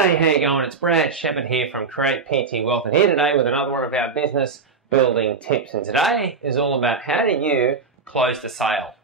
G'day, how you going? It's Brad Shepherd here from Create PT Wealth, and here today with another one of our business building tips. And today is all about how do you close the sale.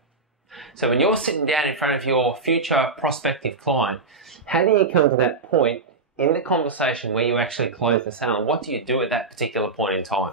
So when you're sitting down in front of your future prospective client, how do you come to that point in the conversation where you actually close the sale, and what do you do at that particular point in time?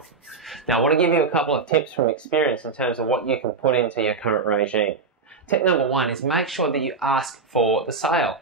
Now I want to give you a couple of tips from experience in terms of what you can put into your current regime. Tip number one is make sure that you ask for the sale.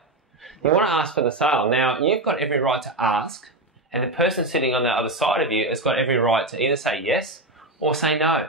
You want to ask for the sale. Now, you've got every right to ask, and the person sitting on the other side of you has got every right to either say yes or say no.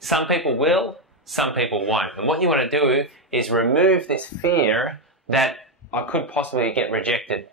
Some people will, some people won't. And what you want to do is remove this fear that I could possibly get rejected.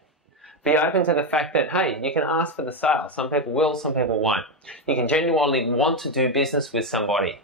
Be open to the fact that, hey, you can ask for the sale. Some people will, some people won't. You can genuinely want to do business with somebody.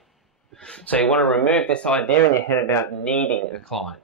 So you want to remove this idea in your head about needing a client.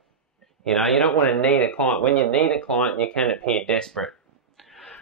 You know, you don't want to need a client. When you need a client, you can appear desperate.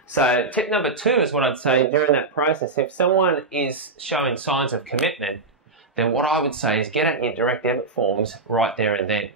So tip number two is what I'd say during that process. If someone is showing signs of commitment, then what I would say is get out your direct debit forms right there and then.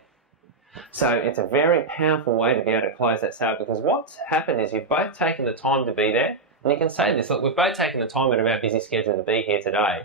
So it's a very powerful way to be able to close that sale, because what's happened is you've both taken the time to be there. And you can say this, look, we've both taken the time out of our busy schedule to be here today.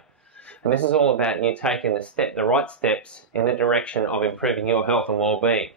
And this is all about you taking the right steps in the direction of improving your health and well-being.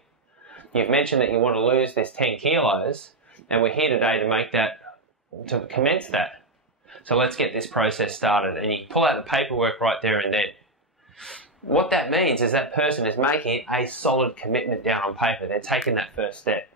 You've mentioned that you want to lose this 10 kilos, and we're here today to make that, to commence that. So let's get this process started, and you pull out the paperwork right there and then. What that means is that person is making a solid commitment down on paper. They're taking that first step.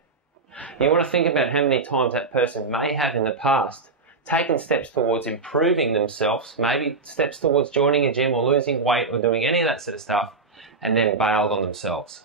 You want to think about how many times that person may have in the past taken steps towards improving themselves, maybe steps towards joining a gym or losing weight or doing any of that sort of stuff, and then bailed on themselves.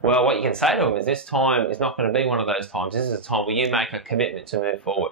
Well, what you can say to them is this time is not going to be one of those times. This is a time where you make a commitment to move forward.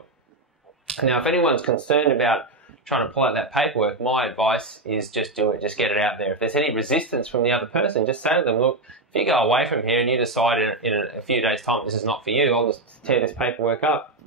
Now, if anyone's concerned about trying to pull out that paperwork, my advice is just do it. Just get it out there. If there's any resistance from the other person, just say to them, look, if you go away from here and you decide in a few days' time this is not for you, I'll just tear this paperwork up.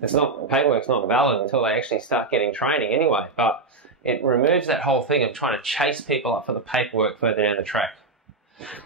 Paperwork's not valid until they actually start getting training anyway, but it removes that whole thing of trying to chase people up for the paperwork further down the track.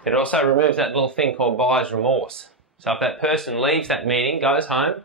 It also removes that little thing called buyer's remorse. So if that person leaves that meeting, goes home,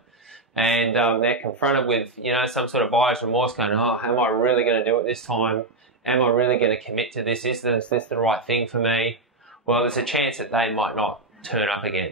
and they're confronted with, you know, some sort of buyer's remorse going, oh, am I really going to do it this time? Am I really going to commit to this? Is this the right thing for me? Well, there's a chance that they might not turn up again.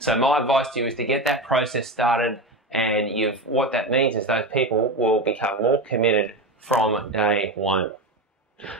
So my advice to you is to get that process started, and what that means is those people will become more committed from day one.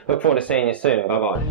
Look forward to seeing you soon. Bye-bye.